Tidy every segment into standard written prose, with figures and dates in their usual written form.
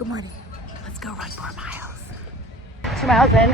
Good morning. Let's go run 4 miles. 2 miles in.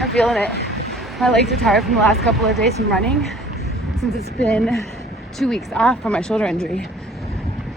I'm feeling it. My legs are tired from the last couple of days from running since it's been 2 weeks off from my shoulder injury.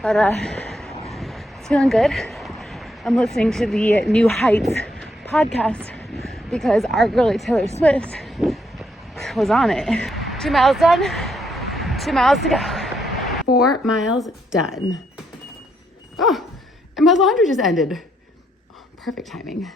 But it's feeling good. I'm listening to the New Heights podcast because our girlie Taylor Swift was on it. 2 miles done, 2 miles to go. 4 miles done. Oh, and my laundry just ended. Oh, perfect timing.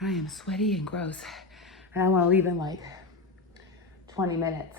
I am sweaty and gross, and I want to leave in like 20 minutes.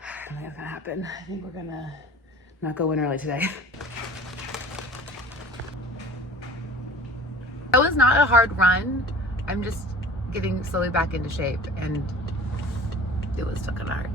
I don't think that's gonna happen. I think we're gonna not go in early today. That was not a hard run. I'm just getting slowly back into shape, and it was still kind of hard.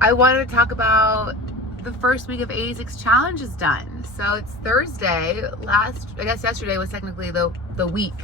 I wanted to talk about the first week of 86 Challenge is done. So it's Thursday. I guess yesterday was technically the week,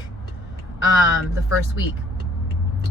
the first week.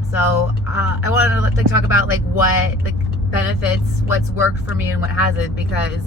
So I wanted to talk about what benefits, what's worked for me and what hasn't, because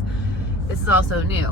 this is also new.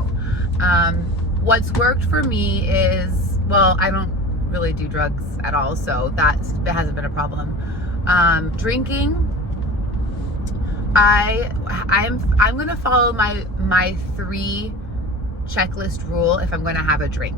What's worked for me is, well, I don't really do drugs at all, so that hasn't been a problem. Drinking, I'm gonna follow my 3 checklist rule if I'm gonna have a drink.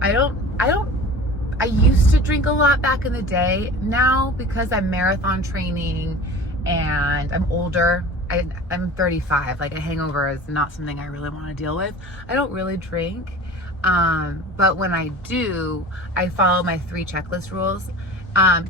I used to drink a lot back in the day. Now, because I'm marathon training and I'm older, I'm 35. A hangover is not something I really want to deal with. I don't really drink, but when I do, I follow my 3 checklist rules.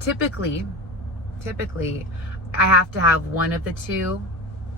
Typically, I have to have one of the 2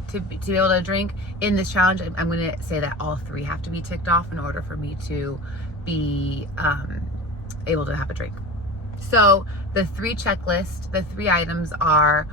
to be able to drink. In this challenge, I'm going to say that all 3 have to be ticked off in order for me to be able to have a drink. So the 3 checklist, the 3 items are: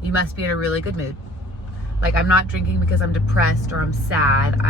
you must be in a really good mood. I'm not drinking because I'm depressed or I'm sad,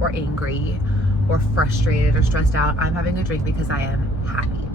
or angry or frustrated or stressed out. I'm having a drink because I am happy.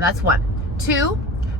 That's 1. 2,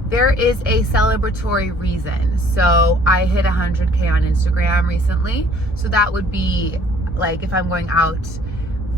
there is a celebratory reason. So I hit 100K on Instagram recently. So that would be if I'm going out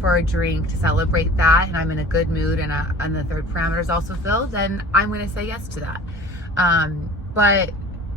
for a drink to celebrate that and I'm in a good mood and the 3rd parameter is also filled, then I'm going to say yes to that. But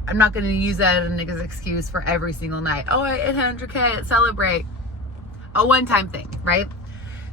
I'm not going to use that as an excuse for every single night. Oh, I hit 100K, let's celebrate. A one-time thing, right?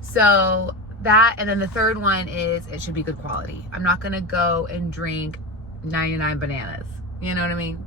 So that, and then the 3rd one is it should be good quality. I'm not going to go and drink 99 bananas. You know what I mean?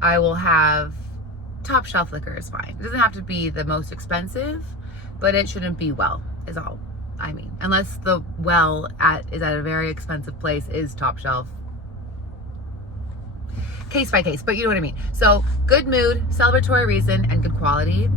I will have top shelf liquor is fine. It doesn't have to be the most expensive, but it shouldn't be is all I mean. Unless the is at a very expensive place, is top shelf. Case by case, but you know what I mean. So good mood, celebratory reason, and good quality.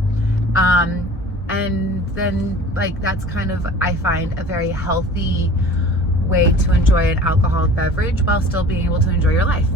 And then that's kind of, I find, a very healthy way to enjoy an alcoholic beverage while still being able to enjoy your life,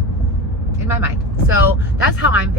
in my mind. So that's how I'm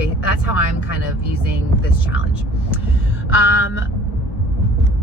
kind of using this challenge.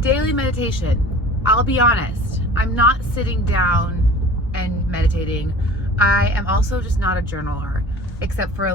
Daily meditation. I'll be honest, I'm not sitting down and meditating. I am also just not a journaler, except for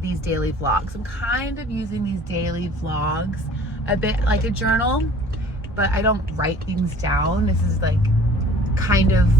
these daily vlogs. I'm kind of using these daily vlogs a bit like a journal, but I don't write things down. This is kind of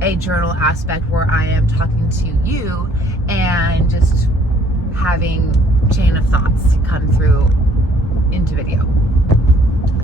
a journal aspect where I am talking to you and just having chain of thoughts come through into video.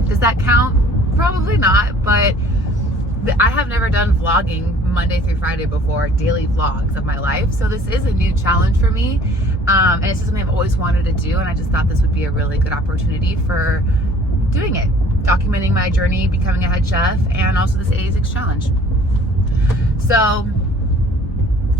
Does that count? Probably not, but I have never done vlogging Monday through Friday before, daily vlogs of my life. So this is a new challenge for me. And it's just something I've always wanted to do. And I just thought this would be a really good opportunity for doing it, documenting my journey, becoming a head chef, and also this 86 challenge. So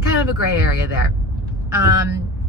kind of a gray area there.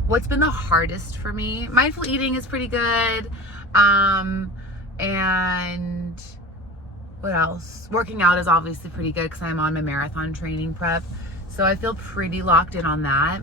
What's been the hardest for me? Mindful eating is pretty good. And what else? Working out is obviously pretty good because I'm on my marathon training prep. So I feel pretty locked in on that.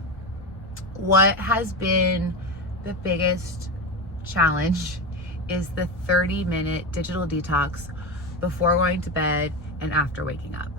What has been the biggest challenge is the 30-minute digital detox before going to bed and after waking up.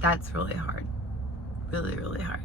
That's really hard. Really, really hard.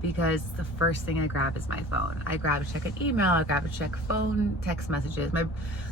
because the first thing I grab is my phone. I grab to check an email, I grab to check phone, text messages. My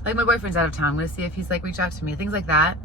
boyfriend's out of town. I'm gonna see if he's like reached out to me, things like that.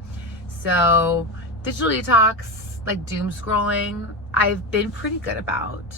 So digital detox, like doom scrolling, I've been pretty good about,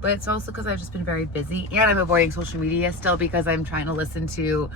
but it's also because I've just been very busy, and I'm avoiding social media still because I'm trying to listen to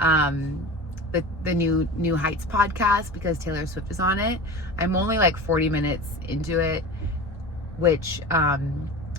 the New Heights podcast because Taylor Swift is on it. I'm only like 40 minutes into it, which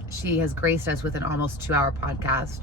she has graced us with an almost 2-hour podcast.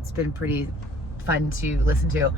It's been pretty fun to listen to.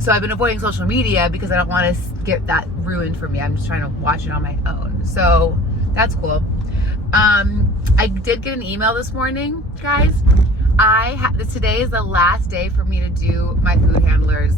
So I've been avoiding social media because I don't want to get that ruined for me. I'm just trying to watch it on my own. So that's cool. I did get an email this morning, guys. Today is the last day for me to do my food handler's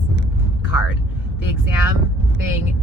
card. The exam thing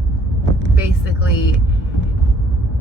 basically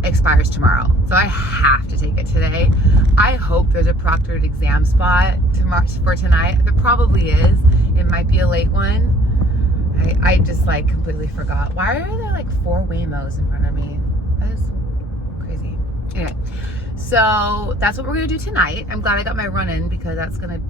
expires tomorrow, so I have to take it today. I hope there's a proctored exam spot tomorrow for tonight. There probably is. It might be a late one. I just like completely forgot. Why are there like 4 Waymos in front of me? That is crazy. Anyway, so that's what we're gonna do tonight. I'm glad I got my run in because that's gonna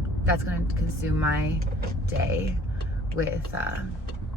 consume my day with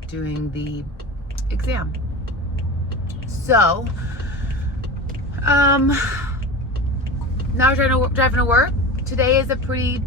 doing the exam. So now we're driving to work. Today is a pretty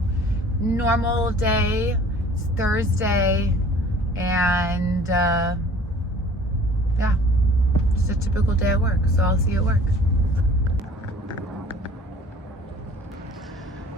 normal day. It's Thursday, and yeah, just a typical day at work. So I'll see you at work.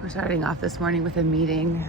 We're starting off this morning with a meeting.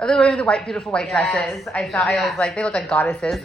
Oh, they're wearing the beautiful white dresses. I was like, they look like goddesses.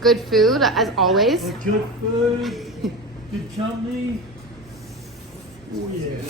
Good food, as always. Good food, good company. Oh yeah.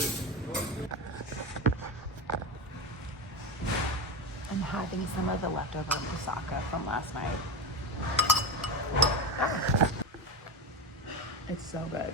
I'm having some of the leftover moussaka from last night. It's so good.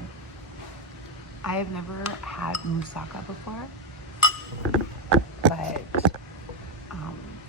I have never had moussaka before, but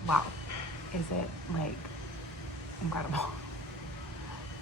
wow, is it like incredible.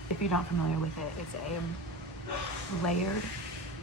If you're not familiar with it, it's a layered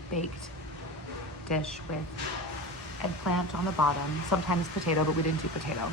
baked dish with eggplant on the bottom, sometimes potato, but we didn't do potato.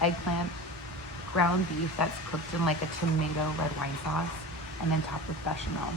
Eggplant, ground beef that's cooked in like a tomato red wine sauce, and then topped with bechamel.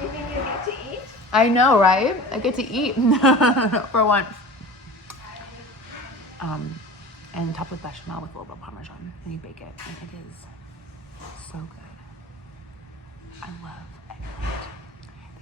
You think you need to eat? I know, right? I get to eat for once. And topped with bechamel with a little bit of Parmesan, and you bake it, and it is so good. I love eggplant.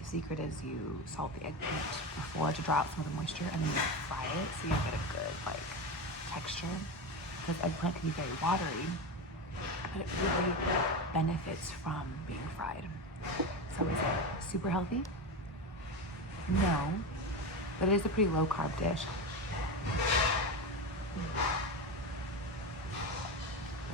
The secret is you salt the eggplant before to draw out some of the moisture, and then you fry it so you get a good like texture. Because eggplant can be very watery, but it really benefits from being fried. So is it super healthy? No, but it is a pretty low carb dish.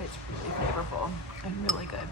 It's really flavorful and really good.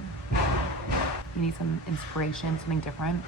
You need some inspiration, something different.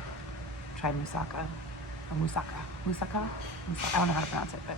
Try moussaka or moussaka. Moussaka? I don't know how to pronounce it, but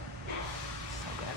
so good.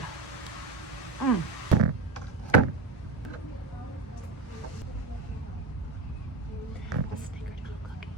A snickerdoodle cookie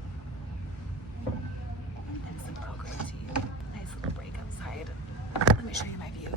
and some cocoa tea. Nice little break outside. Let me show you my view.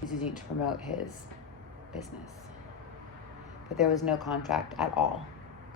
He's using it to promote his business, but there was no contract at all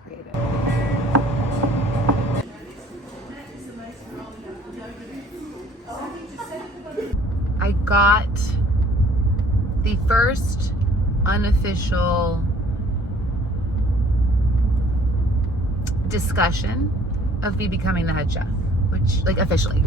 created. I got the first unofficial discussion of me becoming the head chef, which like officially.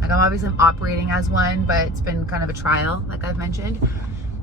Like I'm obviously operating as one, but it's been kind of a trial, like I've mentioned.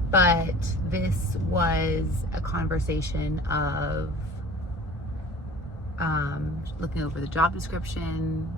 But this was a conversation of looking over the job description,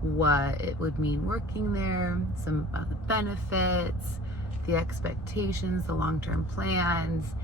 what it would mean working there, some of the benefits, the expectations, the long-term plans,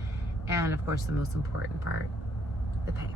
and of course the most important part, the pay.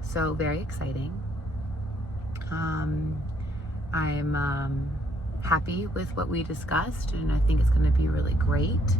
So very exciting. I'm happy with what we discussed, and I think it's going to be really great.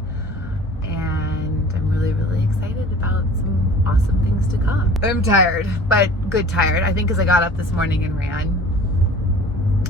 And I'm really, really excited about some awesome things to come. I'm tired, but good tired. I think because I got up this morning and ran.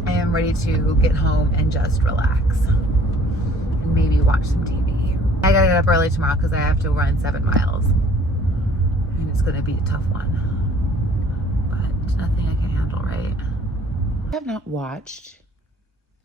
I am ready to get home and just relax and maybe watch some TV. I gotta get up early tomorrow because I have to run 7 miles. And it's gonna be a tough one. But nothing I can handle, right? I have not watched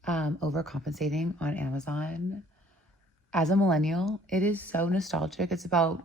Overcompensating on Amazon. As a millennial, it is so nostalgic. It's about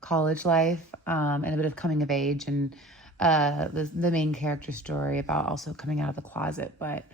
college life and a bit of coming of age, and the main character story about also coming out of the closet. But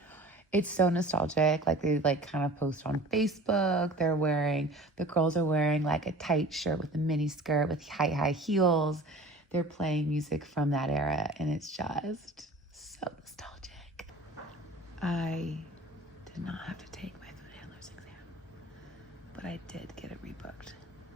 it's so nostalgic. Like they kind of post on Facebook. The girls are wearing like a tight shirt with a mini skirt with high heels. They're playing music from that era, and it's just so nostalgic. I did not have to take my food handler's exam, but I did get it rebooked.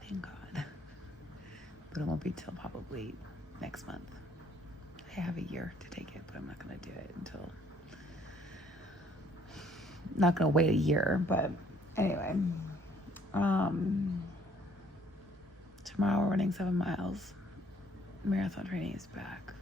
Thank God. But it won't be till probably next month. I have a year to take it, but I'm not going to do it until... Not going to wait a year, but anyway. Tomorrow we're running 7 miles. Marathon training is back.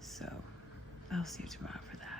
So I'll see you tomorrow for that.